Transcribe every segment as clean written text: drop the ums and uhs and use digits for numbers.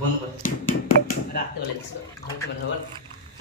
বন্ধ কর রাখতে বলে ভালো কথা বল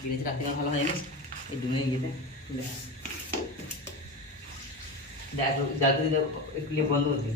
জিনিস রাখতে ভালো হয় জানিস এই দুনে গিয়েতে দেখ যাতে একটু বন্ধ করতে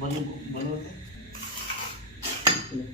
বন্ধ বন্ধ করতে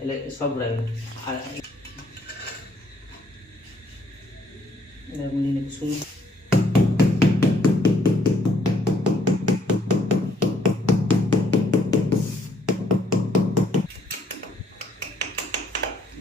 এলে সব ঘুরাবে আর শুনি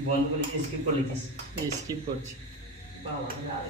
বন্ধ করে স্কিপ করে লিখিস স্কিপ করছি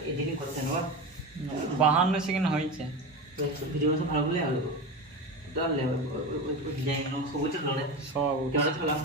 এডিটিং করতে হবে 52 সেকেন্ড হয়েছে ভিডিও ভালো বলে আর তাহলে ওই ডিজাইন সবুজ হলো সব কেমন চলা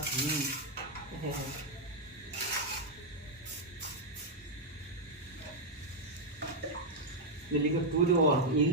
लिखो टू द और इन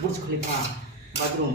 बुर्ज खलीफा बाथरूम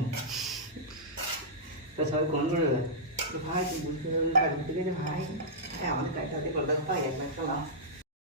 तो सब कौन करेगा तो भाई तुम बुर्ज खलीफा दिखे भाई আমাদের কাছে করতে পাই একবার চলা